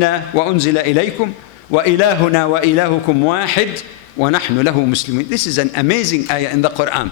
وأنزل إليكم وإلهنا وإلهكم واحد ونحن له مسلمين. This is an amazing ayah in the Quran.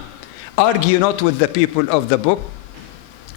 Argue not with the people of the book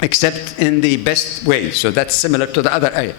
except in the best way. So that's similar to the other ayah.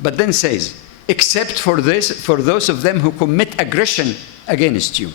But then says, except for those of them who commit aggression against you.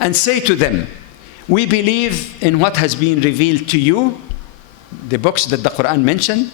And say to them, we believe in what has been revealed to you, the books that the Quran mentioned,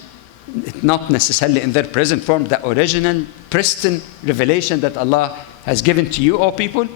not necessarily in their present form, the original, pristine revelation that Allah has given to you, O people,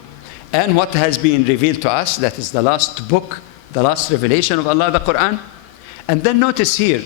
and what has been revealed to us, that is the last book, the last revelation of Allah, the Quran. And then notice here,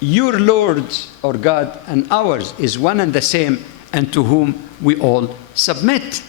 your Lord or God and ours is one and the same, and to whom we all submit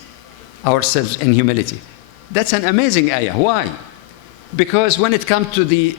ourselves in humility. That's an amazing ayah. Why? Because when it comes to the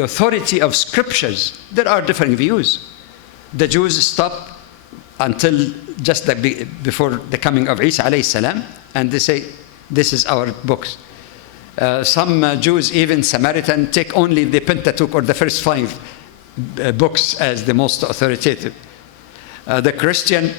authority of scriptures, there are different views. The Jews stop until just before the coming of Isa alayhi salam, and they say, this is our books. Some Jews, even Samaritan, take only the Pentateuch or the first 5 books as the most authoritative. The Christian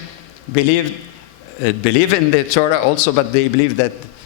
believe in the Torah also, but they believe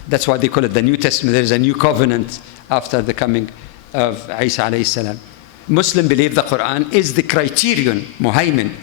that's why they call it the New Testament. There is a new covenant after the coming of Isa alayhi salam. Muslim believe the Quran is the criterion, muhaymin,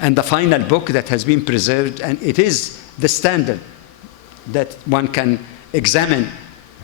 and the final book that has been preserved, and it is the standard that one can examine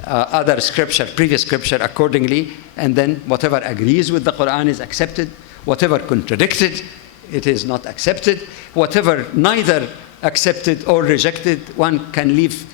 other scripture, previous scripture accordingly, and then whatever agrees with the Quran is accepted, whatever contradicted, it is not accepted, whatever neither accepted or rejected, one can leave,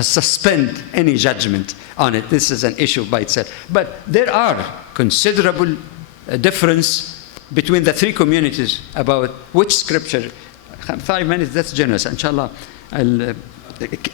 suspend any judgment on it. This is an issue by itself. But there are considerable difference between the 3 communities about which scripture. 5 minutes, that's generous. Inshallah, I'll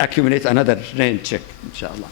accumulate another rain check, inshallah.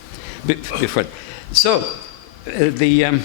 Before. So, there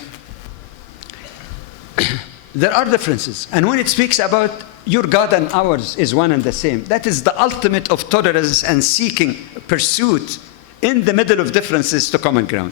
are differences. And when it speaks about your God and ours is one and the same, that is the ultimate of tolerance and seeking pursuit in the middle of differences to common ground.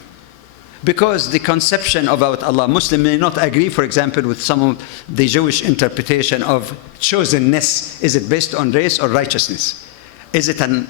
Because the conception about Allah, Muslim may not agree, for example, with some of the Jewish interpretation of chosenness. Is it based on race or righteousness? Is it an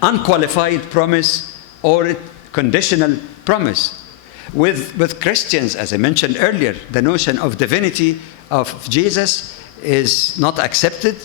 unqualified promise or a conditional promise? With Christians, as I mentioned earlier, the notion of divinity of Jesus is not accepted.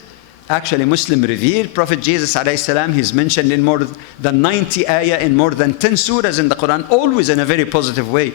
Actually, Muslim revere Prophet Jesus alayhi salam. He's mentioned in more than 90 ayah in more than 10 surahs in the Quran, always in a very positive way.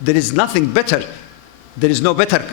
There is nothing better. There is no better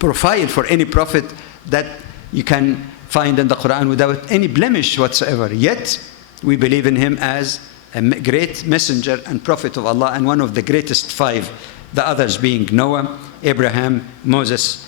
profile for any prophet that you can find in the Quran without any blemish whatsoever. Yet, we believe in him as a great messenger and prophet of Allah, and one of the greatest 5, the others being Noah, Abraham, Moses,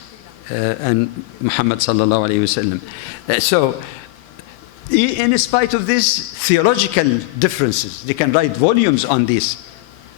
and Muhammad sallallahu alayhi wasallam. So, in spite of these theological differences, they can write volumes on this.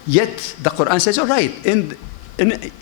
Yet, the Quran says, all right,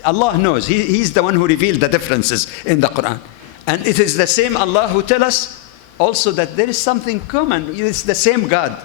Allah knows. He's the one who revealed the differences in the Quran. And it is the same Allah who tells us also that there is something common. It's the same God.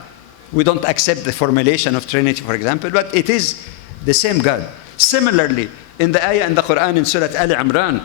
We don't accept the formulation of Trinity, for example, but it is the same God. Similarly, in the ayah in the Quran in Surah Al-Imran,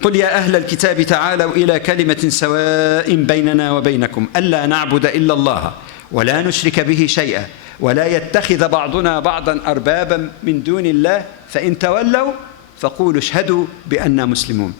قل يا أهل الكتاب تعالوا إلى كلمة سواء بيننا وبينكم ألا نعبد إلا الله ولا نشرك به شيئا ولا يتخذ بعضنا بعضا أربابا من دون الله فإن تولوا فقولوا اشهدوا بأننا مسلمون.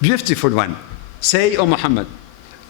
Beautiful one. Say, O Muhammad,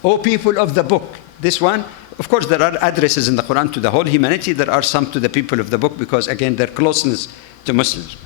O people of the book. This one, of course, there are addresses in the Quran to the whole humanity. There are some to the people of the book because, again, their closeness to Muslims.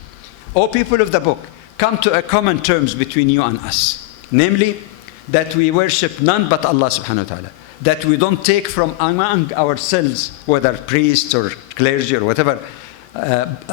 O people of the book, come to a common terms between you and us. Namely, that we worship none but Allah subhanahu wa ta'ala. That we don't take from among ourselves, whether priests or clergy or whatever,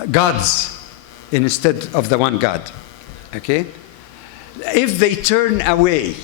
gods instead of the one God. Okay? If they turn away,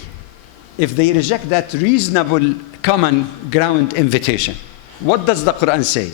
if they reject that reasonable common ground invitation, what does the Quran say?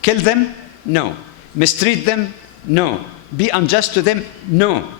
Kill them? No. Mistreat them? No. Be unjust to them? No.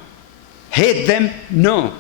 Hate them? No.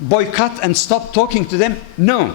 Boycott and stop talking to them? No.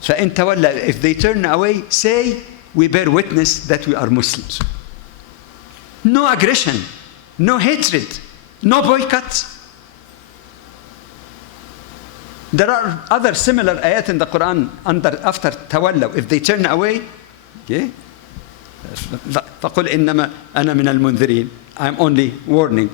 فَإِن تَوَلَّى, if they turn away, say, we bear witness that we are Muslims. No aggression, no hatred, no boycott. There are other similar ayat in the Quran after tawallaw. If they turn away, okay? فَقُلْ إِنَّمَا أَنَا مِنَ الْمُنذِرِينَ. I'm only warning.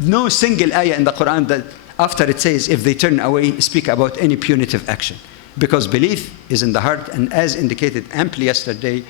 No single ayah in the Quran that after it says if they turn away speak about any punitive action. Because belief is in the heart, and as indicated amply yesterday,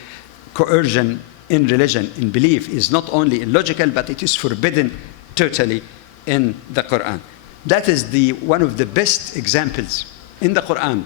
coercion in religion, in belief, is not only illogical, but it is forbidden totally in the Quran. That is one of the best examples in the Quran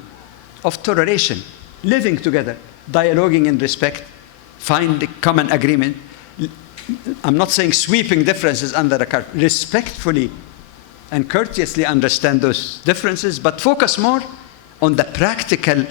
of toleration, living together, dialoguing in respect, find common agreement. I'm not saying sweeping differences under the carpet. Respectfully and courteously understand those differences, but focus more on the practical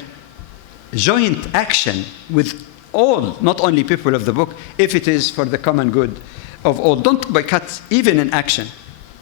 joint action with all, not only people of the book, if it is for the common good of all. Don't boycott even in action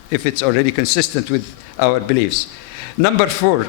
if it's already consistent with our beliefs. Number 4,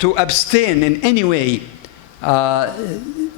to abstain in any way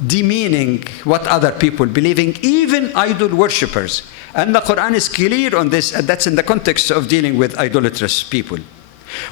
demeaning what other people believing, even idol worshippers. And the Quran is clear on this, and that's in the context of dealing with idolatrous people.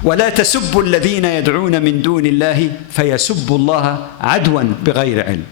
وَلَا تَسُبُّوا الَّذِينَ يَدْعُونَ مِن دُونِ اللَّهِ فَيَسُبُّوا اللَّهَ عَدْوًا بِغَيْرِ عِلْمٍ.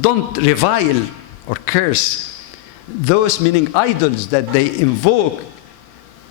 Don't revile or curse those, meaning idols, that they invoke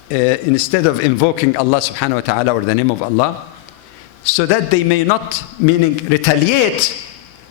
instead of invoking Allah subhanahu wa ta'ala or the name of Allah, so that they may not, meaning retaliate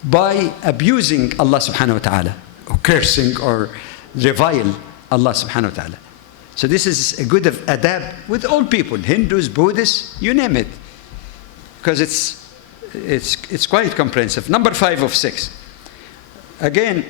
by abusing Allah subhanahu wa ta'ala, or cursing or revile Allah subhanahu wa ta'ala. So this is a good adab with all people, Hindus, Buddhists, you name it, because it's quite comprehensive. Number 5 of 6. Again,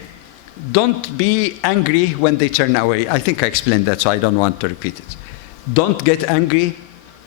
don't be angry when they turn away. I think I explained that, so I don't want to repeat it. Don't get angry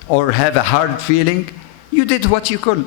or have a hard feeling. You did what you could.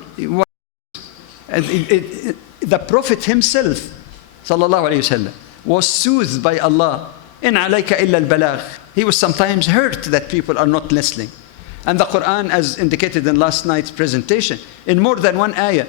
The Prophet himself, sallallahu alayhi wasallam, was soothed by Allah. In alayka illa al-balagh. He was sometimes hurt that people are not listening. And the Quran, as indicated in last night's presentation, in more than one ayah,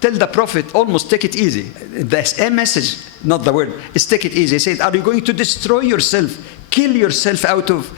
tell the Prophet, almost take it easy. The message, not the word, is take it easy. He said, are you going to destroy yourself, kill yourself out of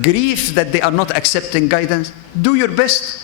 grief that they are not accepting guidance? Do your best.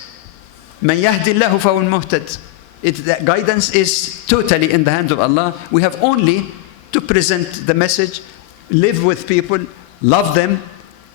مَنْ يَهْدِ اللَّهُ فَهُوَ الْمُهْتَدِ. The guidance is totally in the hand of Allah. We have only to present the message, live with people, love them,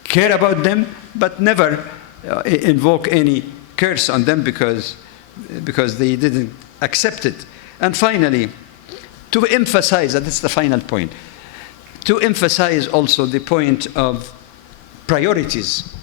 care about them, but never invoke any curse on them because they didn't accept it. And finally, to emphasize, and that's the final point, to emphasize also the point of priorities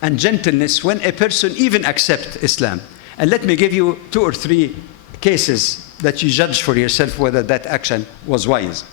and gentleness when a person even accepts Islam. And let me give you 2 or 3 cases that you judge for yourself whether that action was wise.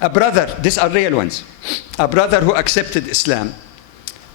A brother, these are real ones, a brother who accepted Islam,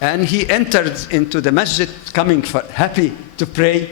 and he entered into the masjid coming happy to pray.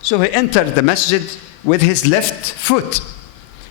So he entered the masjid with his left foot.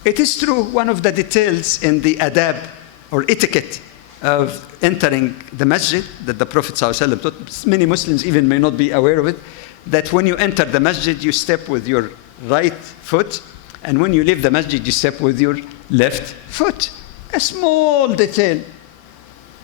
It is true, one of the details in the adab or etiquette of entering the masjid that the Prophet ﷺ taught, many Muslims even may not be aware of it, that when you enter the masjid, you step with your right foot, and when you leave the masjid, you step with your left foot. A small detail.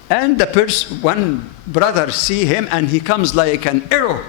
And one brother see him, and he comes like an arrow.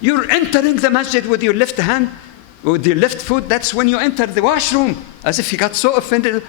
You're entering the masjid with your left hand, with your left foot. That's when you enter the washroom. As if he got so offended.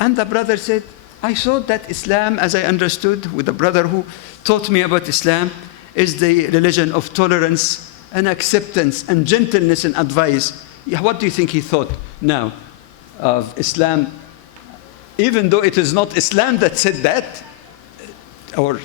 And the brother said, I thought that Islam, as I understood with the brother who taught me about Islam, is the religion of tolerance and acceptance and gentleness and advice. What do you think he thought now of Islam? Even though it is not Islam that said that, or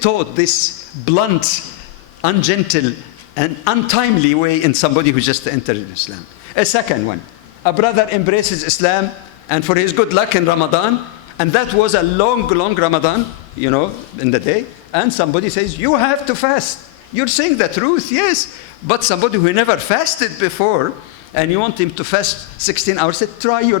taught this blunt, ungentle, and untimely way in somebody who just entered Islam. A second one, a brother embraces Islam, and for his good luck in Ramadan, and that was a long, long Ramadan, in the day, and somebody says, you have to fast. You're saying the truth, yes, but somebody who never fasted before, and you want him to fast 16 hours, said, try your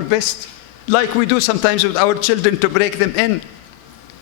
best. Like we do sometimes with our children to break them in.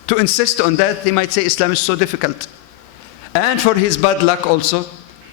To insist on that, they might say Islam is so difficult. And for his bad luck also,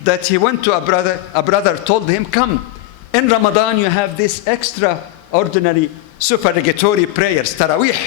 that he went to a brother told him, come, in Ramadan you have this extraordinary supererogatory prayers, Taraweeh.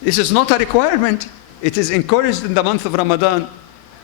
This is not a requirement. It is encouraged in the month of Ramadan.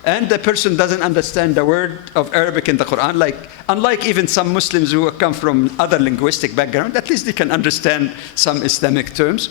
and the person doesn't understand the word of Arabic in the Quran, unlike even some Muslims who come from other linguistic background, at least they can understand some Islamic terms.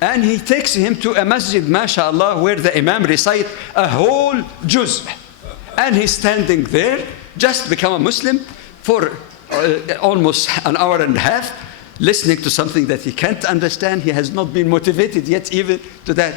And he takes him to a masjid, mashallah, where the imam recite a whole juz. And he's standing there, just become a Muslim, for almost an hour and a half, listening to something that he can't understand. He has not been motivated yet even to that.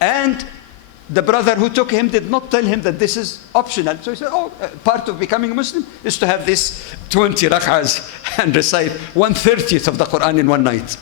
And the brother who took him did not tell him that this is optional. So he said, part of becoming a Muslim is to have this 20 rak'ahs and recite 1/30 of the Quran in one night.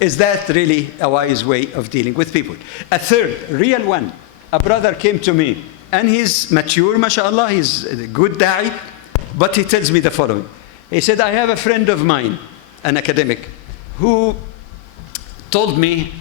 Is that really a wise way of dealing with people? A third, real one. A brother came to me, and he's mature, mashallah, he's a good da'i, but he tells me the following. He said, I have a friend of mine, an academic, who told me,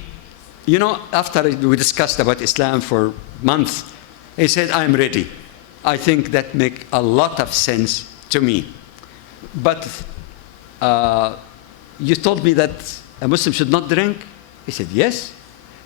you know, after we discussed about Islam for months, he said, I'm ready. I think that makes a lot of sense to me. But you told me that a Muslim should not drink? He said, yes.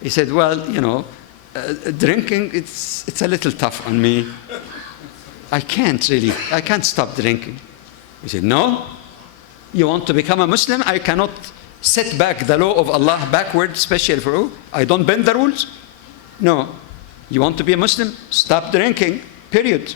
He said, well, you know, drinking, it's a little tough on me. I can't stop drinking. He said, no, you want to become a Muslim? I cannot set back the law of Allah backward, special for you. I don't bend the rules. No, you want to be a Muslim? Stop drinking, period.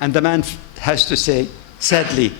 And the man has to say, sadly,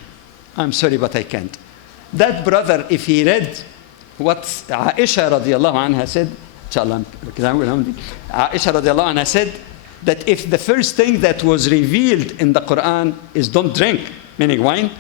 I'm sorry, but I can't. That brother, if he read what Aisha radiallahu anha said, Aisha radiallahu anha said that if the first thing that was revealed in the Quran is don't drink, meaning wine,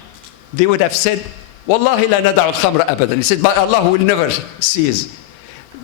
they would have said, Wallahi la nada'u al-khamra abadan. He said, but Allah will never cease.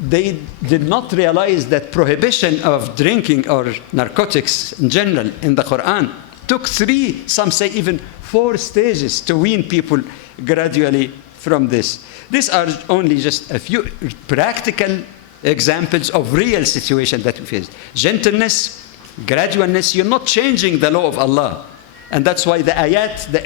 They did not realize that prohibition of drinking or narcotics in general in the Quran took 3, some say even 4 stages to wean people gradually from this. These are only just a few practical examples of real situations that we face. Gentleness, gradualness, you're not changing the law of Allah. And that's why the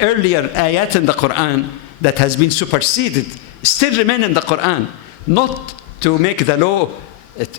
earlier ayat in the Quran that has been superseded still remain in the Quran. Not to make the law,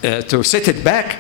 to set it back.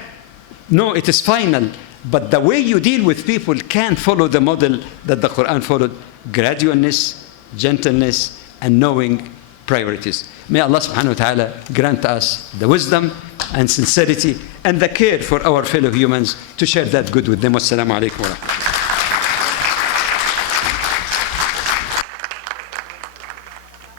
No, it is final. But the way you deal with people can follow the model that the Quran followed. Gradualness, gentleness, and knowing priorities. May Allah subhanahu wa ta'ala grant us the wisdom and sincerity and the care for our fellow humans to share that good with them. Wassalamu alaikum wa rahmatullahi.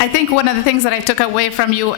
I think one of the things that I took away from you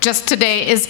just today is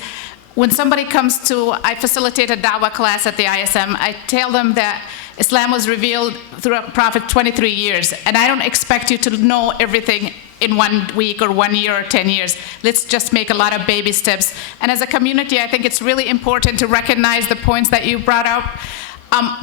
when somebody comes to, I facilitate a dawah class at the ISM, I tell them that Islam was revealed through a prophet 23 years, and I don't expect you to know everything in 1 week or 1 year or 10 years. Let's just make a lot of baby steps. And as a community, I think it's really important to recognize the points that you brought up.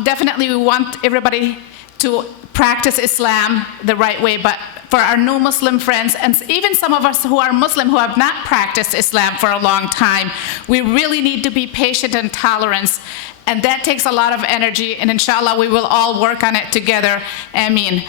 Definitely we want everybody to practice Islam the right way, but for our new Muslim friends, and even some of us who are Muslim who have not practiced Islam for a long time, we really need to be patient and tolerant. And that takes a lot of energy, and inshallah we will all work on it together. Ameen.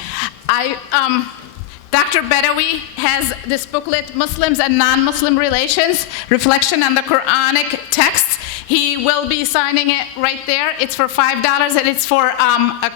Dr. Badawi has this booklet, Muslims and Non-Muslim Relations, Reflection on the Quranic Text. He will be signing it right there. It's for $5, and it's for a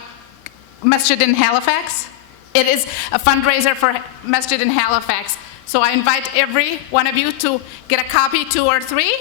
masjid in Halifax. It is a fundraiser for masjid in Halifax. So I invite every one of you to get a copy, 2 or 3,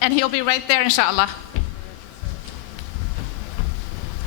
and he'll be right there, inshallah.